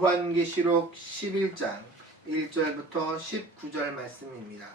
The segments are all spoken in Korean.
요한계시록 11장 1절부터 19절 말씀입니다.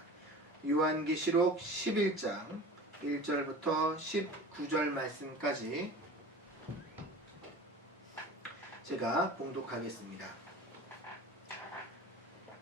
요한계시록 11장 1절부터 19절 말씀까지 제가 봉독하겠습니다.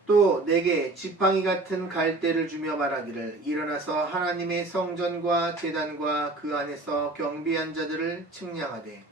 또 내게 지팡이 같은 갈대를 주며 말하기를 일어나서 하나님의 성전과 제단과 그 안에서 경비한 자들을 측량하되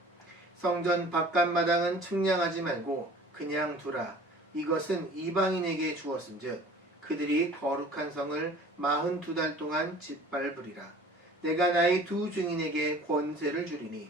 성전 바깥마당은 측량하지 말고 그냥 두라. 이것은 이방인에게 주었은즉 그들이 거룩한 성을 42달 동안 짓밟으리라. 내가 나의 두 증인에게 권세를 주리니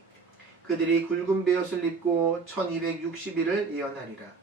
그들이 굵은 베옷을 입고 1260일을 예언하리라.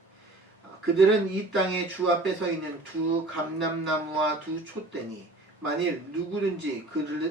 그들은 이 땅에 주 앞에 서 있는 두 감람나무와 두 촛대니 만일 누구든지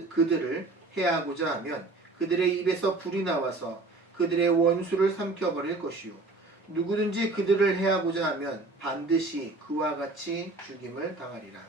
그들을 해하고자 하면 그들의 입에서 불이 나와서 그들의 원수를 삼켜버릴 것이요 누구든지 그들을 해하고자 하면 반드시 그와 같이 죽임을 당하리라.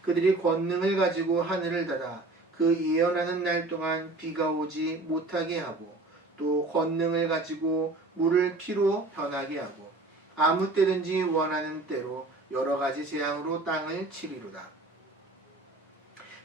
그들이 권능을 가지고 하늘을 닫아 그 예언하는 날 동안 비가 오지 못하게 하고 또 권능을 가지고 물을 피로 변하게 하고 아무 때든지 원하는 때로 여러 가지 재앙으로 땅을 치리로다.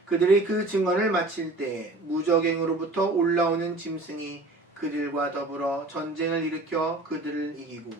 그들이 그 증언을 마칠 때에 무적행으로부터 올라오는 짐승이 그들과 더불어 전쟁을 일으켜 그들을 이기고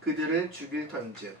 그들을 죽일 터인즉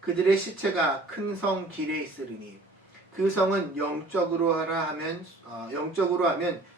그들의 시체가 큰 성 길에 있으리니 그 성은 영적으로 하면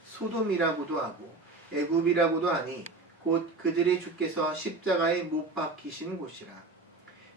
소돔이라고도 하고 애굽이라고도 하니 곧 그들의 주께서 십자가에 못 박히신 곳이라.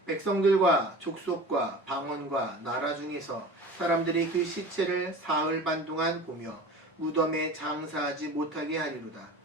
백성들과 족속과 방언과 나라 중에서 사람들이 그 시체를 사흘 반 동안 보며 무덤에 장사하지 못하게 하리로다.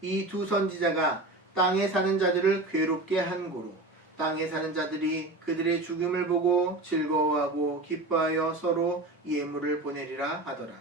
이 두 선지자가 땅에 사는 자들을 괴롭게 한 고로 땅에 사는 자들이 그들의 죽음을 보고 즐거워하고 기뻐하여 서로 예물을 보내리라 하더라.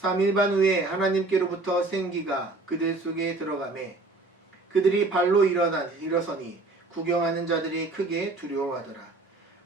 3일 반 후에 하나님께로부터 생기가 그들 속에 들어가매 그들이 발로 일어서니 구경하는 자들이 크게 두려워하더라.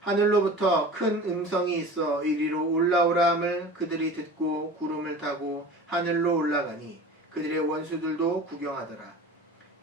하늘로부터 큰 음성이 있어 이리로 올라오라 함을 그들이 듣고 구름을 타고 하늘로 올라가니 그들의 원수들도 구경하더라.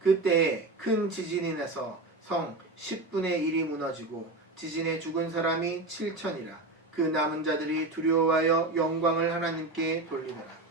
그때에 큰 지진이 나서 성 10분의 1이 무너지고 지진에 죽은 사람이 7천이라. 그 남은 자들이 두려워하여 영광을 하나님께 돌리더라.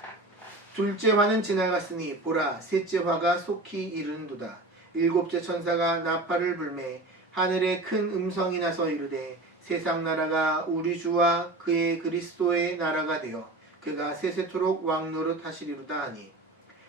둘째 화는 지나갔으니 보라 셋째 화가 속히 이른도다. 일곱째 천사가 나팔을 불매 하늘에 큰 음성이 나서 이르되 세상 나라가 우리 주와 그의 그리스도의 나라가 되어 그가 세세토록 왕노릇 하시리로다 하니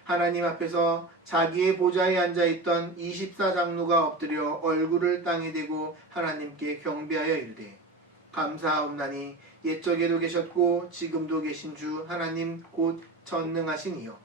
하나님 앞에서 자기의 보좌에 앉아있던 24장로가 엎드려 얼굴을 땅에 대고 하나님께 경배하여 이르되 감사하옵나니 옛적에도 계셨고 지금도 계신 주 하나님 곧 전능하신 이여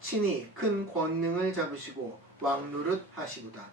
친히 큰 권능을 잡으시고 왕노릇 하시도다.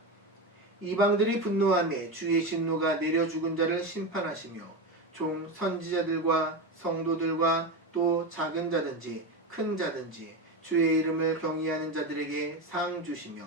이방들이 분노하며 주의 진노가 내려 죽은 자를 심판하시며 종 선지자들과 성도들과 또 작은 자든지 큰 자든지 주의 이름을 경외하는 자들에게 상 주시며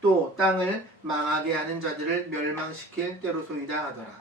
또 땅을 망하게 하는 자들을 멸망시킬 때로소이다 하더라.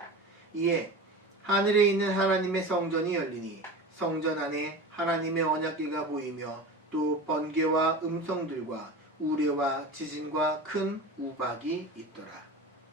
이에 하늘에 있는 하나님의 성전이 열리니 성전 안에 하나님의 언약궤가 보이며 또 번개와 음성들과 우레와 지진과 큰 우박이 있더라.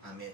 아멘.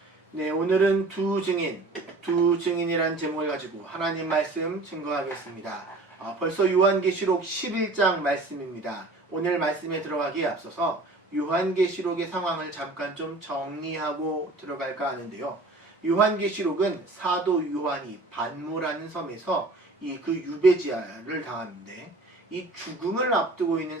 네, 오늘은 두 증인이란 제목을 가지고 하나님 말씀 증거하겠습니다. 벌써 요한계시록 11장 말씀입니다. 오늘 말씀에 들어가기에 앞서서 요한계시록의 상황을 잠깐 좀 정리하고 들어갈까 하는데요. 요한계시록은 사도 요한이 반모라는 섬에서 그 유배지하를 당하는데 이 죽음을 앞두고 있는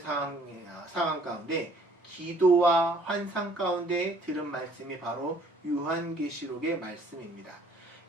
상황 가운데 기도와 환상 가운데 들은 말씀이 바로 요한계시록의 말씀입니다.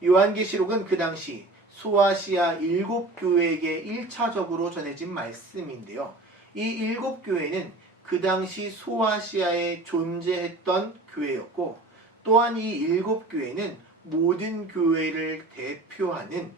요한계시록은 그 당시 소아시아 7교회에게 1차적으로 전해진 말씀인데요. 이 7교회는 그 당시 소아시아에 존재했던 교회였고 또한 이 7교회는 모든 교회를 대표하는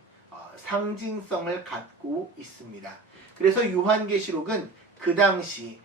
상징성을 갖고 있습니다. 그래서 요한계시록은 그 당시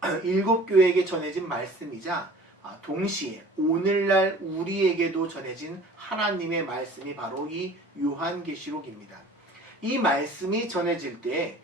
7교회에게 전해진 말씀이자 동시에 오늘날 우리에게도 전해진 하나님의 말씀이 바로 이 요한계시록입니다. 이 말씀이 전해질 때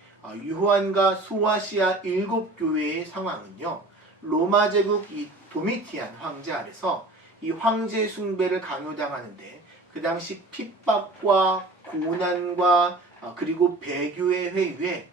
요한과 소아시아 7교회의 상황은요, 로마 제국 도미티안 황제 아래서 이 황제 숭배를 강요당하는데 그 당시 핍박과 고난과 그리고 배교의 회유에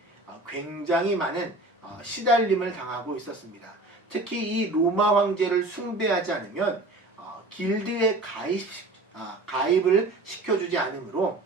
굉장히 많은 시달림을 당하고 있었습니다. 특히 이 로마 황제를 숭배하지 않으면 길드에 가입을 시켜주지 않으므로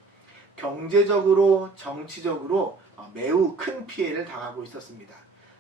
경제적으로 정치적으로 매우 큰 피해를 당하고 있었습니다.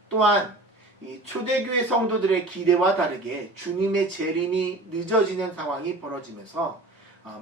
또한 이 초대교회 성도들의 기대와 다르게 주님의 재림이 늦어지는 상황이 벌어지면서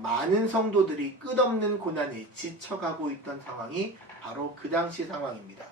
많은 성도들이 끝없는 고난에 지쳐가고 있던 상황이 바로 그 당시 상황입니다.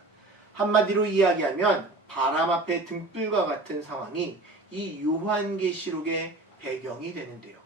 한마디로 이야기하면 바람 앞에 등불과 같은 상황이 이 요한계시록의 배경이 되는데요.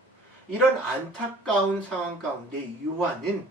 이런 안타까운 상황 가운데 요한은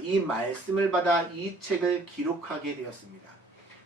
이 말씀을 받아 이 책을 기록하게 되었습니다.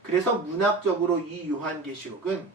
그래서 문학적으로 이 요한계시록은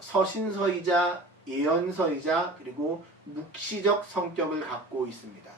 서신서이자 예언서이자 그리고 묵시적 성격을 갖고 있습니다.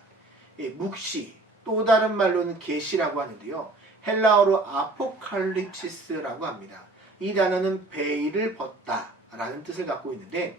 묵시, 또 다른 말로는 계시라고 하는데요. 헬라어로 아포칼립시스라고 합니다. 이 단어는 베일을 벗다 라는 뜻을 갖고 있는데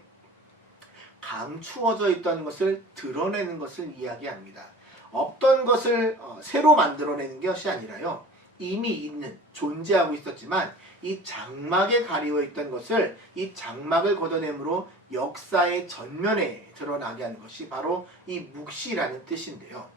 감추어져 있던 것을 드러내는 것을 이야기합니다. 없던 것을 새로 만들어내는 것이 아니라요. 이미 있는, 존재하고 있었지만 이 장막에 가리워 있던 것을 이 장막을 걷어내므로 역사의 전면에 드러나게 하는 것이 바로 이 묵시라는 뜻인데요.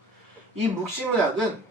이 묵시문학은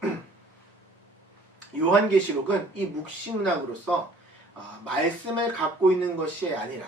요한계시록은 이 묵시문학으로서 말씀을 갖고 있는 것이 아니라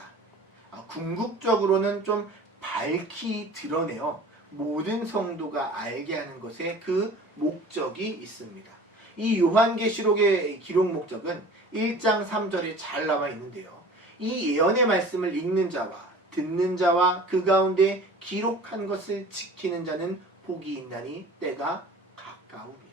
궁극적으로는 좀 밝히 드러내어 모든 성도가 알게 하는 것에 그 목적이 있습니다. 이 요한계시록의 기록 목적은 1장 3절에 잘 나와 있는데요. 이 예언의 말씀을 읽는 자와 듣는 자와 그 가운데 기록한 것을 지키는 자는 복이 있나니 때가 가까우니라.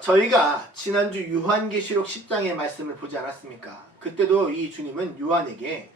저희가 지난주 요한계시록 10장의 말씀을 보지 않았습니까? 그때도 이 주님은 요한에게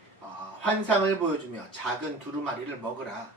환상을 보여주며 작은 두루마리를 먹으라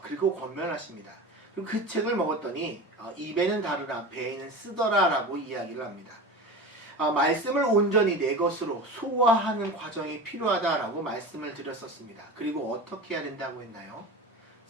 그리고 권면하십니다. 그리고 그 책을 먹었더니 입에는 다르라 배에는 쓰더라 라고 이야기를 합니다. 말씀을 온전히 내 것으로 소화하는 과정이 필요하다라고 말씀을 드렸었습니다. 그리고 어떻게 해야 된다고 했나요?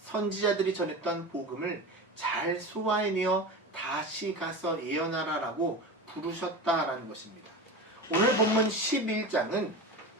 선지자들이 전했던 복음을 잘 소화해내어 다시 가서 예언하라라고 부르셨다라는 것입니다. 오늘 본문 11장은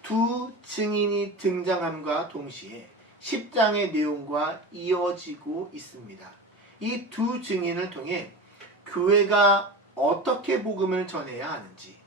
두 증인이 등장함과 동시에 10장의 내용과 이어지고 있습니다. 이 두 증인을 통해 교회가 어떻게 복음을 전해야 하는지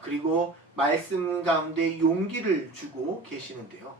그리고 말씀 가운데 용기를 주고 계시는데요.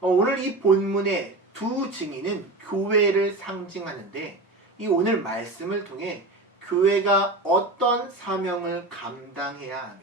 오늘 이 본문의 두 증인은 교회를 상징하는데 이 오늘 말씀을 통해 교회가 어떤 사명을 감당해야 하며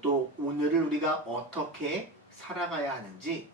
또 오늘을 우리가 어떻게 살아가야 하는지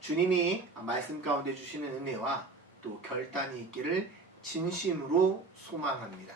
주님이 말씀 가운데 주시는 은혜와 또 결단이 있기를 진심으로 소망합니다.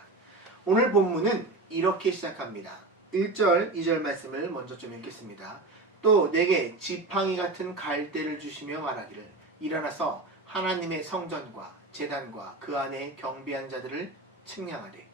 오늘 본문은 이렇게 시작합니다. 1절, 2절 말씀을 먼저 좀 읽겠습니다. 또 내게 지팡이 같은 갈대를 주시며 말하기를 일어나서 하나님의 성전과 제단과 그 안에 경비한 자들을 측량하되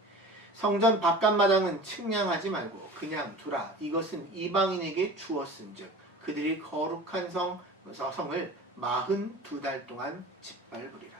성전 바깥마당은 측량하지 말고 그냥 두라. 이것은 이방인에게 주었은즉 그들이 거룩한 성을 42달 동안 짓밟으리라.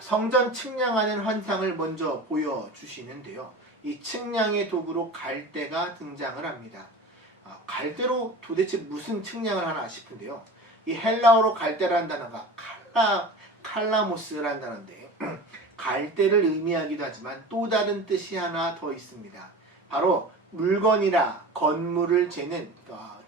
성전 측량하는 환상을 먼저 보여주시는데요. 이 측량의 도구로 갈대가 등장을 합니다. 갈대로 도대체 무슨 측량을 하나 싶은데요. 이 헬라어로 갈대라는 단어가 칼라모스라는 단어인데 갈대를 의미하기도 하지만 또 다른 뜻이 하나 더 있습니다. 바로 물건이나 건물을 재는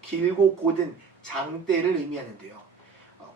길고 곧은 장대를 의미하는데요.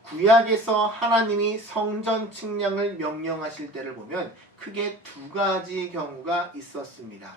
구약에서 하나님이 성전 측량을 명령하실 때를 보면 크게 두 가지 경우가 있었습니다.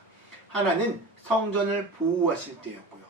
하나는 성전을 보호하실 때였고요.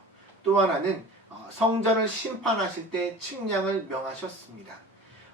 또 하나는 성전을 심판하실 때 측량을 명하셨습니다.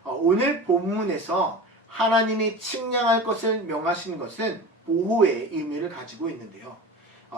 오늘 본문에서 하나님이 측량할 것을 명하신 것은 보호의 의미를 가지고 있는데요.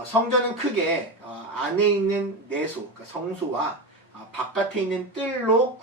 성전은 크게 안에 있는 내소, 그러니까 성소와 바깥에 있는 뜰로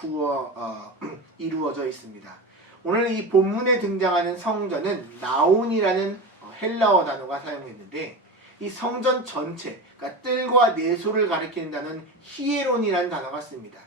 이루어져 있습니다. 오늘 이 본문에 등장하는 성전은 나온이라는 헬라어 단어가 사용했는데 이 성전 전체, 그러니까 뜰과 내소를 가리키는 단어는 히에론이라는 단어가 씁니다.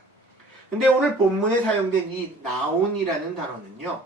근데 오늘 본문에 사용된 이 나온이라는 단어는요,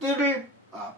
뜰을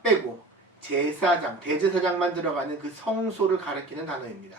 빼고 제사장, 대제사장만 들어가는 그 성소를 가리키는 단어입니다.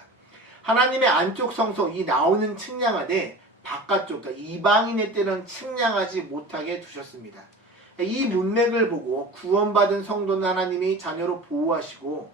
하나님의 안쪽 성소, 이 나온은 측량하되 바깥쪽, 그러니까 이방인의 뜰은 측량하지 못하게 두셨습니다. 이 문맥을 보고 구원받은 성도는 하나님이 자녀로 보호하시고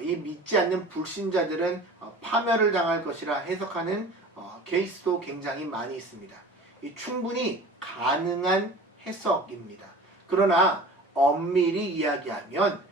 이 믿지 않는 불신자들은 파멸을 당할 것이라 해석하는 케이스도 굉장히 많이 있습니다. 충분히 가능한 해석입니다. 그러나 엄밀히 이야기하면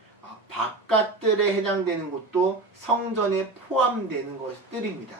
바깥뜰에 해당되는 곳도 성전에 포함되는 것들입니다.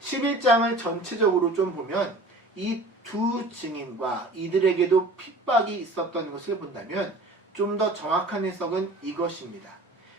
11장을 전체적으로 좀 보면 이 두 증인과 이들에게도 핍박이 있었던 것을 본다면 좀 더 정확한 해석은 이것입니다.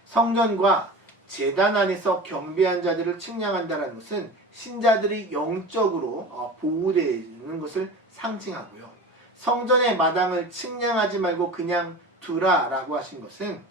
성전과 제단 안에서 경배한 자들을 측량한다는 것은 신자들이 영적으로 보호되는 것을 상징하고요. 성전의 마당을 측량하지 말고 그냥 두라라고 하신 것은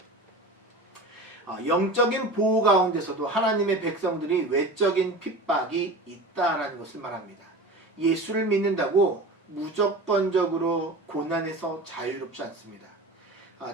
영적인 보호 가운데서도 하나님의 백성들이 외적인 핍박이 있다라는 것을 말합니다. 예수를 믿는다고 무조건적으로 고난에서 자유롭지 않습니다.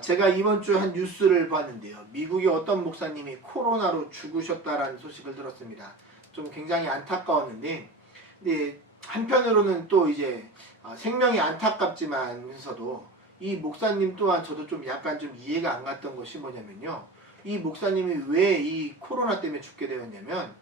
제가 이번 주 한 뉴스를 봤는데요. 미국의 어떤 목사님이 코로나로 죽으셨다라는 소식을 들었습니다. 좀 굉장히 안타까웠는데, 근데 한편으로는 또 이제 생명이 안타깝지만서도 이 목사님 또한 저도 좀 약간 좀 이해가 안 갔던 것이 뭐냐면요. 이 목사님이 왜 이 코로나 때문에 죽게 되었냐면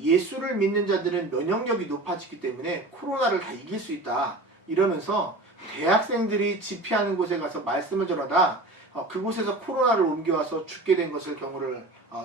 예수를 믿는 자들은 면역력이 높아지기 때문에 코로나를 다 이길 수 있다 이러면서 대학생들이 집회하는 곳에 가서 말씀을 전하다 그곳에서 코로나를 옮겨와서 죽게 된 것을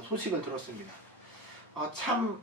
소식을 들었습니다. 참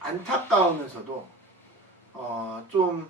안타까우면서도 좀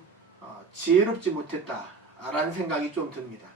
지혜롭지 못했다라는 생각이 좀 듭니다.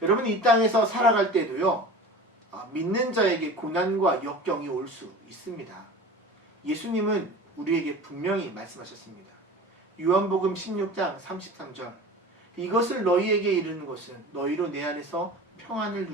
여러분 이 땅에서 살아갈 때도요. 믿는 자에게 고난과 역경이 올 수 있습니다. 예수님은 우리에게 분명히 말씀하셨습니다. 요한복음 16장 33절 이것을 너희에게 이르는 것은 너희로 내 안에서 평안을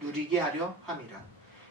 누리게 하려 함이라.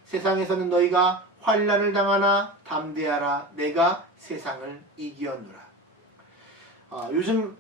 세상에서는 너희가 환난을 당하나 담대하라 내가 세상을 이기었노라. 요즘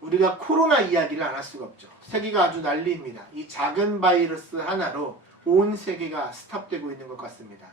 우리가 코로나 이야기를 안 할 수가 없죠. 세계가 아주 난리입니다. 이 작은 바이러스 하나로 온 세계가 스탑되고 있는 것 같습니다.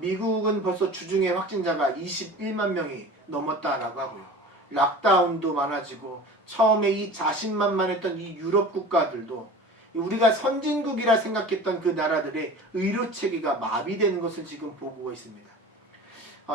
미국은 벌써 주중에 확진자가 21만 명이 넘었다라고 하고요. 락다운도 많아지고 처음에 이 자신만만했던 이 유럽 국가들도 우리가 선진국이라 생각했던 그 나라들의 의료체계가 마비되는 것을 지금 보고 있습니다.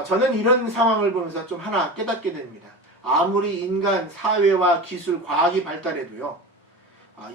저는 이런 상황을 보면서 좀 하나 깨닫게 됩니다. 아무리 인간, 사회와 기술, 과학이 발달해도요.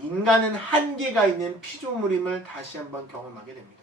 인간은 한계가 있는 피조물임을 다시 한번 경험하게 됩니다.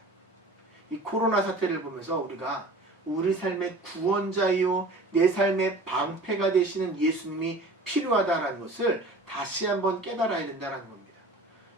이 코로나 사태를 보면서 우리가 우리 삶의 구원자이요 내 삶의 방패가 되시는 예수님이 필요하다는 것을 다시 한번 깨달아야 된다는 겁니다.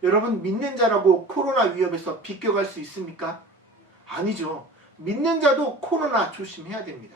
여러분 믿는 자라고 코로나 위협에서 비껴갈 수 있습니까? 아니죠. 믿는 자도 코로나 조심해야 됩니다.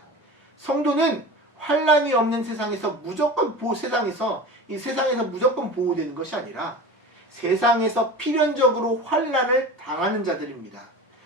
성도는 환난이 없는 세상에서 무조건 무조건 보호되는 것이 아니라 세상에서 필연적으로 환난을 당하는 자들입니다.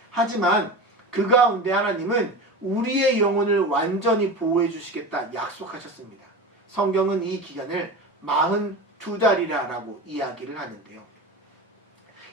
하지만 그 가운데 하나님은 우리의 영혼을 완전히 보호해 주시겠다 약속하셨습니다. 성경은 이 기간을 42달이라고 이야기를 하는데요.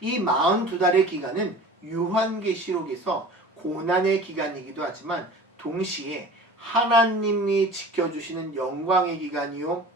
이 42달의 기간은 요한계시록에서 고난의 기간이기도 하지만 동시에 하나님이 지켜주시는 영광의 기간이요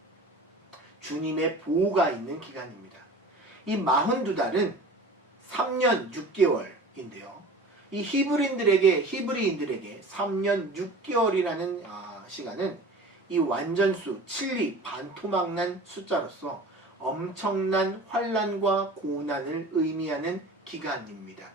주님의 보호가 있는 기간입니다. 이 42달은 3년 6개월인데요. 이 히브리인들에게 3년 6개월이라는 시간은 이 완전수, 칠리, 반토막난 숫자로서 엄청난 환난과 고난을 의미하는 기간입니다.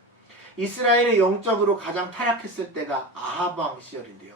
이스라엘의 영적으로 가장 타락했을 때가 아합 왕 시절인데요.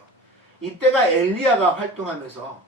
이때가 엘리야가 활동하면서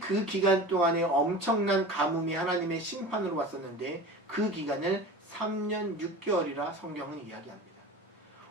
그 기간 동안에 엄청난 가뭄이 하나님의 심판으로 왔었는데 그 기간을 3년 6개월이라 성경은 이야기합니다.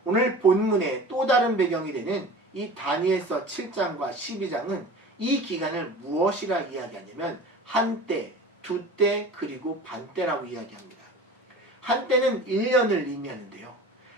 오늘 본문의 또 다른 배경이 되는 이 다니엘서 7장과 12장은 이 기간을 무엇이라 이야기하냐면 한때, 두때, 그리고 반때라고 이야기합니다. 한때는 1년을 의미하는데요.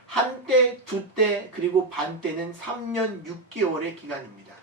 한때, 두때, 그리고 반때는 3년 6개월의 기간입니다.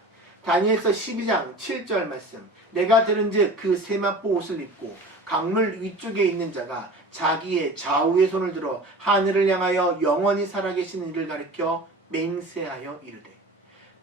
다니엘서 12장 7절 말씀. 내가 들은즉 그 세마포 옷을 입고 강물 위쪽에 있는 자가 자기의 좌우의 손을 들어 하늘을 향하여 영원히 살아계신 이를 가리켜 맹세하여 이르되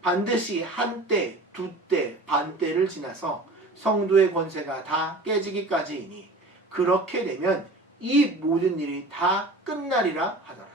반드시 한때, 두때, 반때를 지나서 성도의 권세가 다 깨지기까지이니 그렇게 되면 이 모든 일이 다 끝나리라 하더라.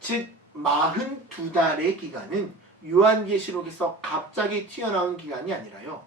즉 42달의 기간은 요한계시록에서 갑자기 튀어나온 기간이 아니라요,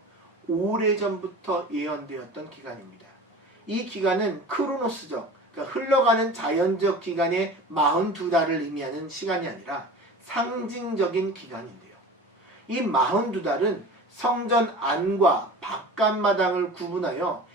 오래전부터 예언되었던 기간입니다. 이 기간은 크로노스적, 그러니까 흘러가는 자연적 기간의 42달을 의미하는 시간이 아니라 상징적인 기간인데요. 이 42달은 성전 안과 바깥마당을 구분하여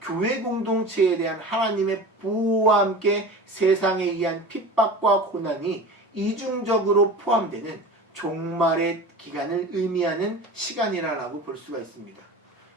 교회 공동체에 대한 하나님의 보호와 함께 세상에 의한 핍박과 고난이 이중적으로 포함되는 종말의 기간을 의미하는 시간이라고 볼 수가 있습니다.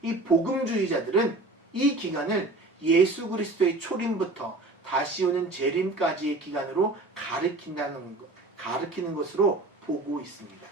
이 복음주의자들은 이 기간을 예수 그리스도의 초림부터 다시 오는 재림까지의 기간으로 가리키는 것으로 보고 있습니다.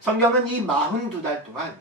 성경은 이 42달 동안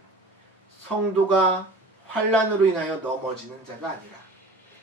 성도가 환난으로 인하여 넘어지는 자가 아니라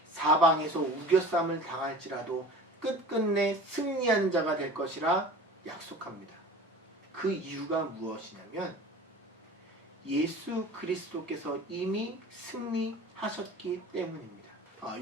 사방에서 우겨쌈을 당할지라도 끝끝내 승리하는 자가 될 것이라 약속합니다. 그 이유가 무엇이냐면 예수 그리스도께서 이미 승리하셨기 때문입니다.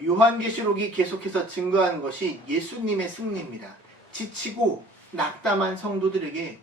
요한계시록이 계속해서 증거하는 것이 예수님의 승리입니다. 지치고 낙담한 성도들에게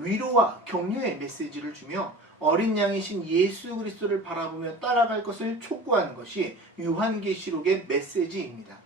위로와 격려의 메시지를 주며 어린 양이신 예수 그리스도를 바라보며 따라갈 것을 촉구하는 것이 요한계시록의 메시지입니다.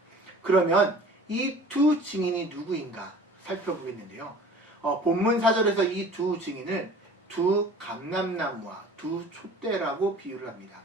그러면 이 두 증인이 누구인가 살펴보겠는데요. 본문 4절에서 이 두 증인을 두 감람나무와 두 촛대라고 비유를 합니다.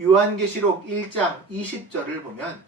요한계시록 1장 20절을 보면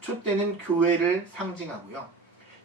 촛대는 교회를 상징하고요.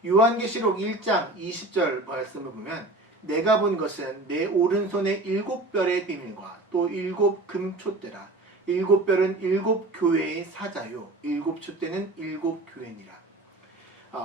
요한계시록 1장 20절 말씀을 보면 내가 본 것은 내 오른손에 7별의 비밀과 또 7 금촛대라. 7별은 7 교회의 사자요 7 촛대는 7 교회니라.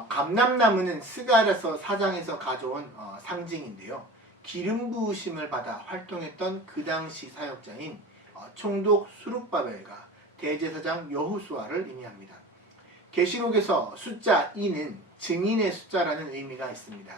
감람나무는 스가랴서 4장에서 가져온 상징인데요. 기름 부으심을 받아 활동했던 그 당시 사역자인 총독 수룹바벨과 대제사장 여호수아를 의미합니다. 계시록에서 숫자 2는 증인의 숫자라는 의미가 있습니다.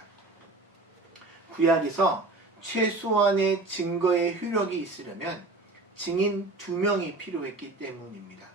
구약에서 최소한의 증거의 효력이 있으려면 증인 2명이 필요했기 때문입니다.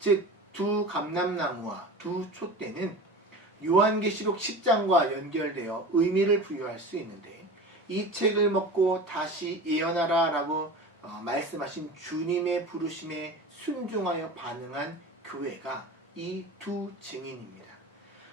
즉 두 감람나무와 두 촛대는 요한계시록 10장과 연결되어 의미를 부여할 수 있는데 이 책을 먹고 다시 예언하라 라고 말씀하신 주님의 부르심에 순종하여 반응한 교회가 이 두 증인입니다.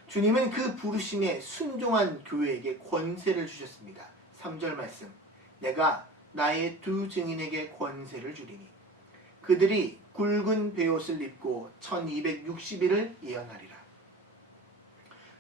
주님은 그 부르심에 순종한 교회에게 권세를 주셨습니다. 3절 말씀, 내가 나의 두 증인에게 권세를 주리니 그들이 굵은 베옷을 입고 1260일을 예언하리라.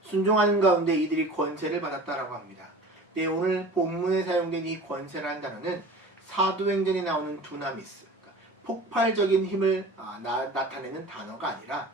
순종하는 가운데 이들이 권세를 받았다라고 합니다. 네, 오늘 본문에 사용된 이 권세라는 단어는 사도행전에 나오는 두나미스, 그러니까 폭발적인 힘을 나타내는 단어가 아니라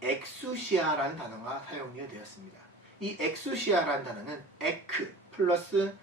엑수시아라는 단어가 사용되었습니다. 이 엑수시아라는 단어는 에크 플러스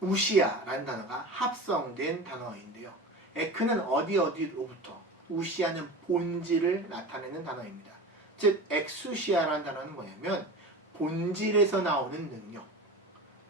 우시아라는 단어가 합성된 단어인데요. 에크는 어디로부터, 우시아는 본질을 나타내는 단어입니다. 즉 엑수시아라는 단어는 뭐냐면 본질에서 나오는 능력,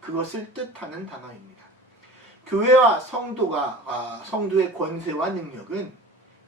그것을 뜻하는 단어입니다. 교회와 성도의 권세와 능력은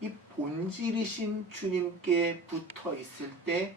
이 본질이신 주님께 붙어 있을 때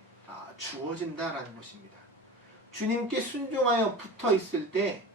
주어진다라는 것입니다. 주님께 순종하여 붙어 있을 때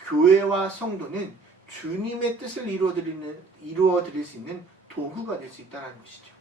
교회와 성도는 주님의 뜻을 이루어드릴 수 있는 도구가 될 수 있다는 것이죠.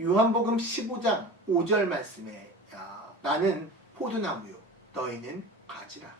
요한복음 15장 5절 말씀에 나는 포도나무요 너희는 가지라.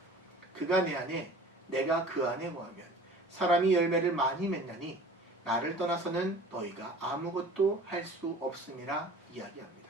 그가 내 안에 내가 그 안에 거하면 사람이 열매를 많이 맺나니 나를 떠나서는 너희가 아무것도 할 수 없음이라 이야기합니다.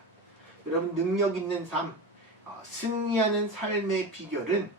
여러분, 능력 있는 삶, 승리하는 삶의 비결은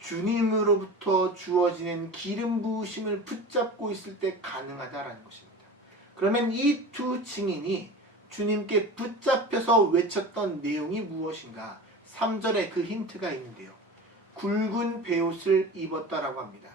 주님으로부터 주어지는 기름 부으심을 붙잡고 있을 때 가능하다라는 것입니다. 그러면 이 두 증인이 주님께 붙잡혀서 외쳤던 내용이 무엇인가? 3절에 그 힌트가 있는데요. 굵은 베옷을 입었다라고 합니다.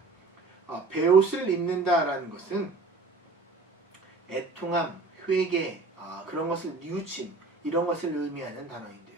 베옷을 입는다라는 것은 애통함, 회개, 그런 것을 뉘우침, 이런 것을 의미하는 단어인데요.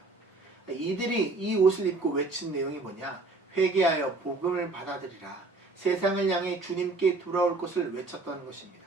이들이 이 옷을 입고 외친 내용이 뭐냐? 회개하여 복음을 받아들이라. 세상을 향해 주님께 돌아올 것을 외쳤다는 것입니다.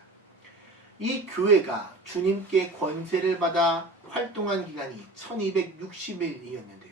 이 교회가 주님께 권세를 받아 활동한 기간이 1260일이었는데요.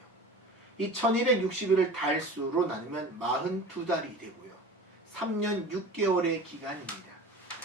이 1260일을 달수로 나누면 42달이 되고요. 3년 6개월의 기간입니다.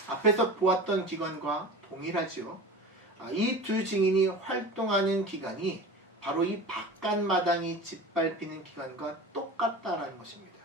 앞에서 보았던 기간과 동일하죠. 이 두 증인이 활동하는 기간이 바로 이 바깥마당이 짓밟히는 기간과 똑같다라는 것입니다.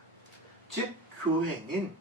즉 교회는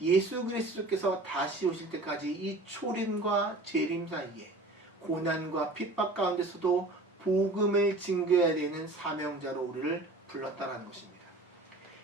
예수 그리스도께서 다시 오실 때까지 이 초림과 재림 사이에 고난과 핍박 가운데서도 복음을 증거해야 되는 사명자로 우리를 불렀다라는 것입니다.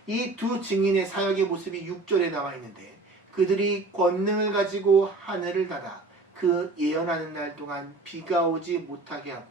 이 두 증인의 사역의 모습이 6절에 나와 있는데 그들이 권능을 가지고 하늘을 닫아 그 예언하는 날 동안 비가 오지 못하게 하고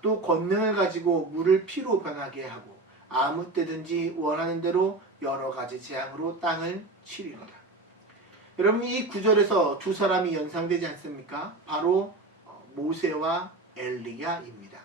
또 권능을 가지고 물을 피로 변하게 하고 아무 때든지 원하는 대로 여러 가지 재앙으로 땅을 치리로다. 여러분 이 구절에서 두 사람이 연상되지 않습니까? 바로 모세와 엘리야입니다.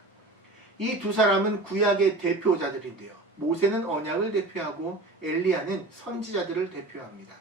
이 두 사람은 구약의 대표자들인데요. 모세는 언약을 대표하고 엘리야는 선지자들을 대표합니다.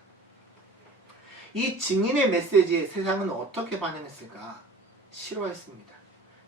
이 증인의 메시지에 세상은 어떻게 반응했을까? 싫어했습니다.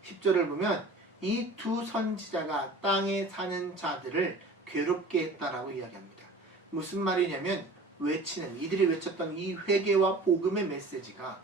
10절을 보면 이 두 선지자가 땅에 사는 자들을 괴롭게 했다라고 이야기합니다. 무슨 말이냐면 이들이 외쳤던 이 회개와 복음의 메시지가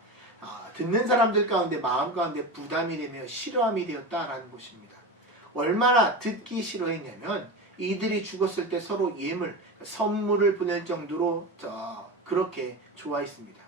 듣는 사람들 가운데 마음 가운데 부담이 되며 싫어함이 되었다라는 것입니다. 얼마나 듣기 싫어했냐면 이들이 죽었을 때 서로 선물을 보낼 정도로 그렇게 좋아했습니다.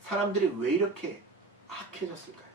사람들이 왜 이렇게 악해졌을까요?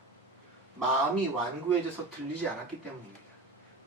마음이 완고해져서 들리지 않았기 때문입니다.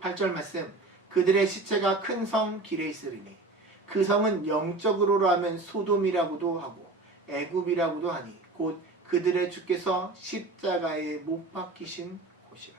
8절 말씀, 그들의 시체가 큰 성 길에 있으리니 그 성은 영적으로 하면 소돔이라고도 하고 애굽이라고도 하니 곧 그들의 주께서 십자가에 못 박히신 곳이라.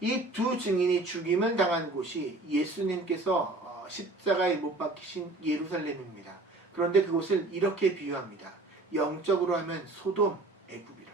이 두 증인이 죽임을 당한 곳이 예수님께서 십자가에 못 박히신 예루살렘입니다. 그런데 그곳을 이렇게 비유합니다. 영적으로 하면 소돔, 애굽이라.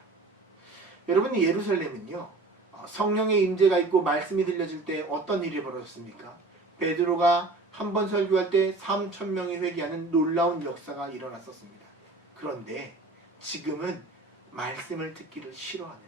여러분 예루살렘은요 성령의 임재가 있고 말씀이 들려질 때 어떤 일이 벌어졌습니까? 베드로가 한 번 설교할 때 3,000명이 회개하는 놀라운 역사가 일어났었습니다. 그런데 지금은 말씀을 듣기를 싫어하는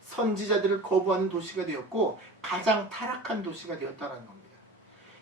선지자들을 거부하는 도시가 되었고 가장 타락한 도시가 되었다는 겁니다.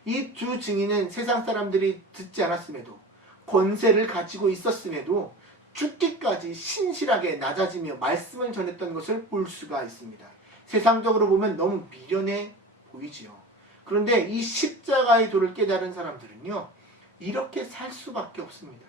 이 두 증인은 세상 사람들이 듣지 않았음에도 권세를 가지고 있었음에도 죽기까지 신실하게 낮아지며 말씀을 전했던 것을 볼 수가 있습니다. 세상적으로 보면 너무 미련해 보이지요. 그런데 이 십자가의 도를 깨달은 사람들은요 이렇게 살 수밖에 없습니다.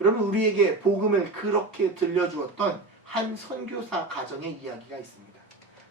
여러분 우리에게 복음을 그렇게 들려주었던 한 선교사 가정의 이야기가 있습니다.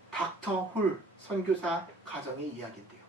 닥터 홀 선교사 가정의 이야기인데요.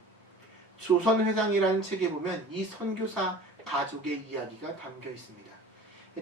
조선회상이라는 책에 보면 이 선교사 가족의 이야기가 담겨 있습니다.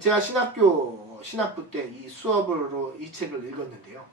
제가 신학부 때 이 수업으로 이 책을 읽었는데요.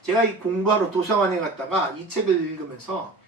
제가 이 공부하러 도서관에 갔다가 이 책을 읽으면서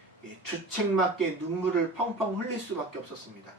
주책맞게 눈물을 펑펑 흘릴 수밖에 없었습니다.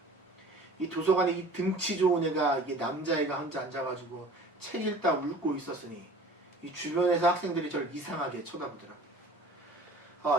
이 도서관에 이 등치 좋은 애가 이게 남자애가 혼자 앉아가지고 책 읽다 울고 있었으니 이 주변에서 학생들이 저를 이상하게 쳐다보더라고요.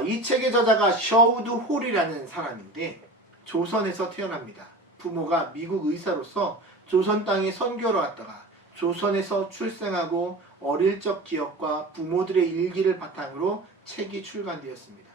이 책의 저자가 셔우드 홀이라는 사람인데 조선에서 태어납니다. 부모가 미국 의사로서 조선 땅에 선교로 갔다가 조선에서 출생하고 어릴 적 기억과 부모들의 일기를 바탕으로 책이 출간되었습니다.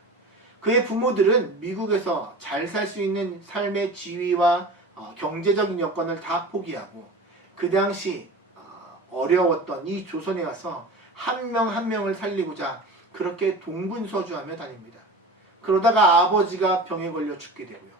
그의 부모들은 미국에서 잘 살 수 있는 삶의 지위와 경제적인 여건을 다 포기하고 그 당시 어려웠던 이 조선에 와서 한 명 한 명을 살리고자 그렇게 동분서주하며 다닙니다. 그러다가 아버지가 병에 걸려 죽게 되고요.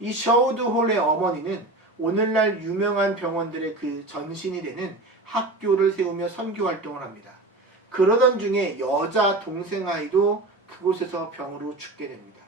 이 셔우드 홀의 어머니는 오늘날 유명한 병원들의 그 전신이 되는 학교를 세우며 선교 활동을 합니다. 그러던 중에 여자 동생 아이도 그곳에서 병으로 죽게 됩니다.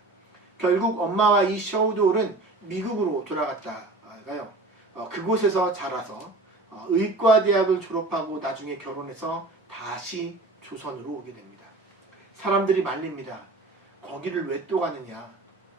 결국 엄마와 이 셔우드 홀은 미국으로 돌아갔다가요. 그곳에서 자라서 의과대학을 졸업하고 나중에 결혼해서 다시 조선으로 오게 됩니다. 사람들이 말립니다. 거기를 왜 또 가느냐?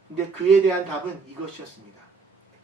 근데 그에 대한 답은 이것이었습니다.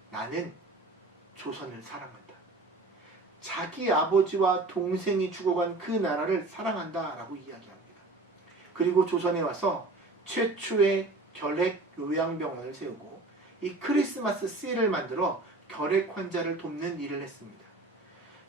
나는 조선을 사랑한다. 자기 아버지와 동생이 죽어간 그 나라를 사랑한다 라고 이야기합니다. 그리고 조선에 와서 최초의 결핵 요양병원을 세우고 이 크리스마스 씨를 만들어 결핵 환자를 돕는 일을 했습니다.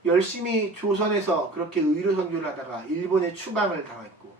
열심히 조선에서 그렇게 의료 선교를 하다가 일본에 추방을 당했고,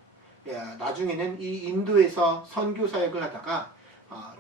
나중에는 이 인도에서 선교 사역을 하다가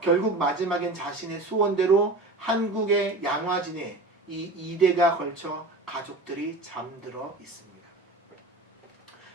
결국 마지막엔 자신의 소원대로 한국의 양화진에 이 2대가 걸쳐 가족들이 잠들어 있습니다.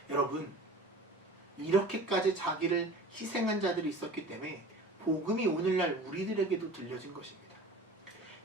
여러분, 이렇게까지 자기를 희생한 자들이 있었기 때문에 복음이 오늘날 우리들에게도 들려진 것입니다.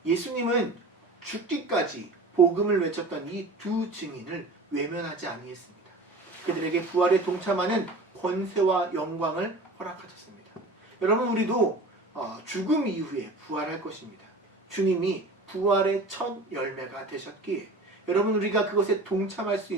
예수님은 죽기까지 복음을 외쳤던 이 두 증인을 외면하지 아니했습니다. 그들에게 부활에 동참하는 권세와 영광을 허락하셨습니다. 여러분, 우리도 죽음 이후에 부활할 것입니다. 주님이 부활의 첫 열매가 되셨기에 여러분, 우리가 그것에 동참할 수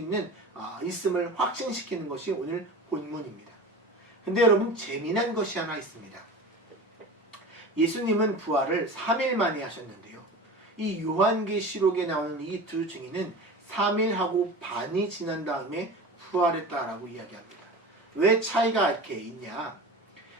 있음을 확신시키는 것이 오늘 본문입니다. 근데 여러분, 재미난 것이 하나 있습니다. 예수님은 부활을 3일 만에 하셨는데요. 이 요한계시록에 나오는 이 두 증인은 3일하고 반이 지난 다음에 부활했다라고 이야기합니다. 왜 차이가 이렇게 있냐?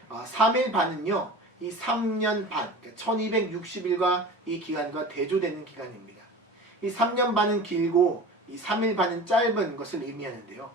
3일 반은요, 이 3년 반, 1260일과 이 기간과 대조되는 기간입니다. 이 3년 반은 길고 이 3일 반은 짧은 것을 의미하는데요.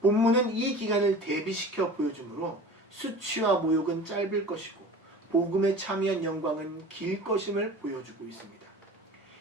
본문은 이 기간을 대비시켜 보여주므로 수치와 모욕은 짧을 것이고 복음에 참여한 영광은 길 것임을 보여주고 있습니다.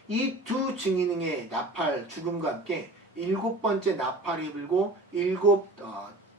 이 두 증인의 나팔 죽음과 함께 7번째 나팔이 불고 7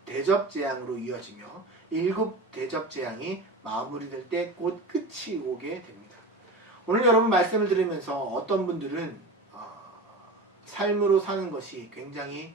대접재앙으로 이어지며 7 대접재앙이 마무리될 때 곧 끝이 오게 됩니다. 오늘 여러분 말씀을 들으면서 어떤 분들은 삶으로 사는 것이 굉장히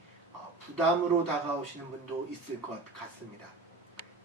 부담으로 다가오시는 분도 있을 것 같습니다.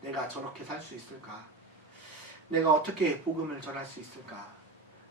내가 저렇게 살 수 있을까? 내가 어떻게 복음을 전할 수 있을까?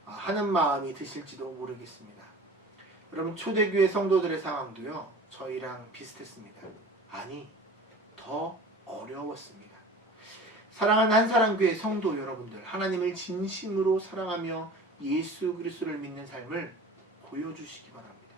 하는 마음이 드실지도 모르겠습니다. 여러분, 초대교회 성도들의 상황도요, 저희랑 비슷했습니다. 아니, 더 어려웠습니다. 사랑하는 한사랑교회 성도 여러분들, 하나님을 진심으로 사랑하며 예수 그리스도를 믿는 삶을 보여주시기 바랍니다.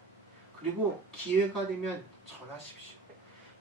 그리고 기회가 되면 전하십시오.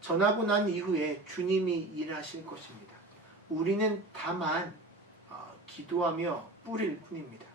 전하고 난 이후에 주님이 일하실 것입니다. 우리는 다만 기도하며 뿌릴 뿐입니다.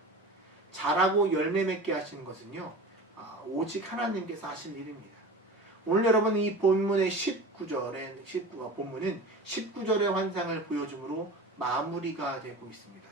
자라고 열매 맺게 하시는 것은요, 오직 하나님께서 하실 일입니다. 오늘 여러분, 이 본문의 19절은 19절의 환상을 보여주므로 마무리가 되고 있습니다.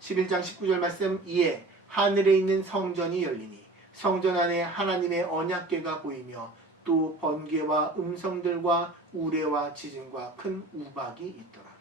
11장 19절 말씀, 이에 하늘에 있는 성전이 열리니 성전 안에 하나님의 언약궤가 보이며 또 번개와 음성들과 우레와 지진과 큰 우박이 있더라.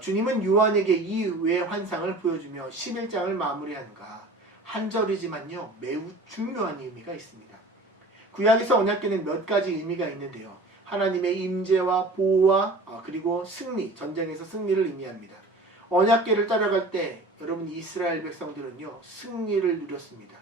주님은 요한에게 이 외의 환상을 보여주며 11장을 마무리하는가 한 절이지만요, 매우 중요한 의미가 있습니다. 구약에서 언약궤는 몇 가지 의미가 있는데요. 하나님의 임재와 보호와 그리고 승리, 전쟁에서 승리를 의미합니다. 언약궤를 따라갈 때 여러분, 이스라엘 백성들은요, 승리를 누렸습니다.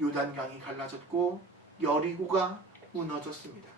요단강이 갈라졌고 여리고가 무너졌습니다.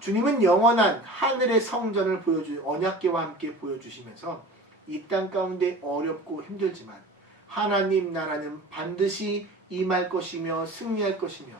주님은 영원한 하늘의 성전을 언약궤와 함께 보여주시면서 이 땅 가운데 어렵고 힘들지만 하나님 나라는 반드시 임할 것이며 승리할 것이며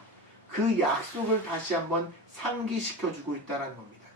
그 약속을 다시 한번 상기시켜주고 있다는 겁니다.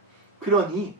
그러니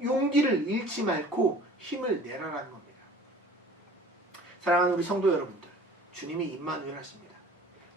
용기를 잃지 말고 힘을 내라라는 겁니다. 사랑하는 우리 성도 여러분들, 주님이 임마누엘 하십니다.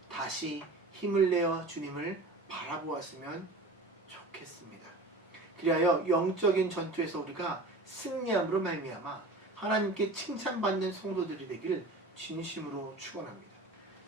다시 힘을 내어 주님을 바라보았으면 좋겠습니다. 그리하여 영적인 전투에서 우리가 승리함으로 말미암아 하나님께 칭찬받는 성도들이 되기를 진심으로 축원합니다.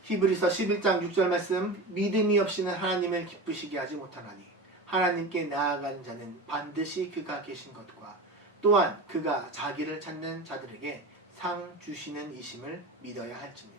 히브리서 11장 6절 말씀, 믿음이 없이는 하나님을 기쁘시게 하지 못하나니 하나님께 나아가는 자는 반드시 그가 계신 것과 또한 그가 자기를 찾는 자들에게 상 주시는 이심을 믿어야 할지니라.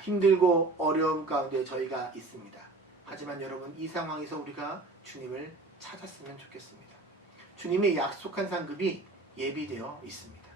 힘들고 어려움 가운데 저희가 있습니다. 하지만 여러분, 이 상황에서 우리가 주님을 찾았으면 좋겠습니다. 주님의 약속한 상급이 예비되어 있습니다.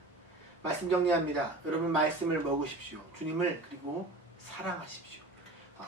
말씀 정리합니다. 여러분, 말씀을 먹으십시오. 주님을 그리고 사랑하십시오.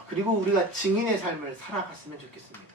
그리고 우리가 증인의 삶을 살아갔으면 좋겠습니다.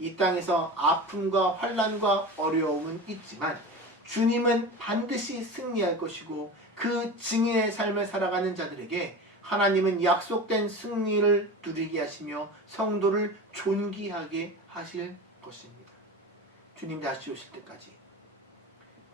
이 땅에서 아픔과 환난과 어려움은 있지만 주님은 반드시 승리할 것이고 그 증인의 삶을 살아가는 자들에게 하나님은 약속된 승리를 누리게 하시며 성도를 존귀하게 하실 것입니다. 주님 다시 오실 때까지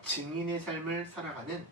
증인의 삶을 살아가는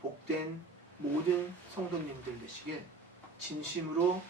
복된 모든 성도님들 되시길 진심으로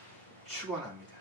축원합니다.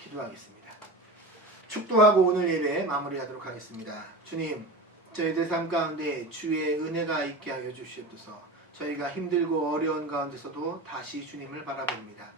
기도하겠습니다. 축도하고 오늘 예배 마무리하도록 하겠습니다. 주님, 저희들 삶 가운데 주의 은혜가 있게 하여 주시옵소서. 저희가 힘들고 어려운 가운데서도 다시 주님을 바라봅니다.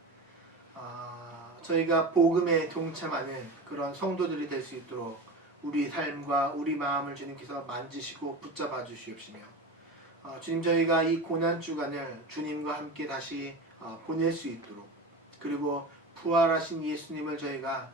저희가 복음에 동참하는 그런 성도들이 될 수 있도록 우리 삶과 우리 마음을 주님께서 만지시고 붙잡아 주시옵시며 주님, 저희가 이 고난 주간을 주님과 함께 다시 보낼 수 있도록, 그리고 부활하신 예수님을 저희가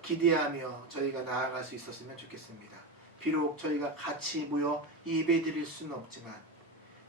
기대하며 저희가 나아갈 수 있었으면 좋겠습니다. 비록 저희가 같이 모여 예배드릴 수는 없지만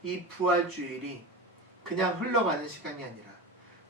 이 부활주일이 그냥 흘러가는 시간이 아니라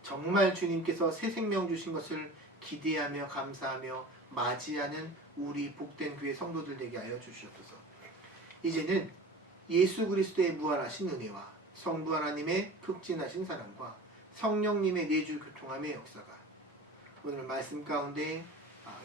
정말 주님께서 새 생명 주신 것을 기대하며 감사하며 맞이하는 우리 복된 교회 성도들 되게 하여 주시옵소서. 이제는 예수 그리스도의 부활하신 은혜와 성부 하나님의 극진하신 사랑과 성령님의 내주 교통함의 역사가 오늘 말씀 가운데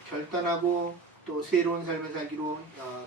결단하고 또 새로운 삶을 살기로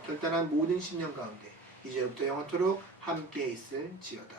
결단한 모든 신령 가운데 이제부터 영원토록 함께 있을지어다.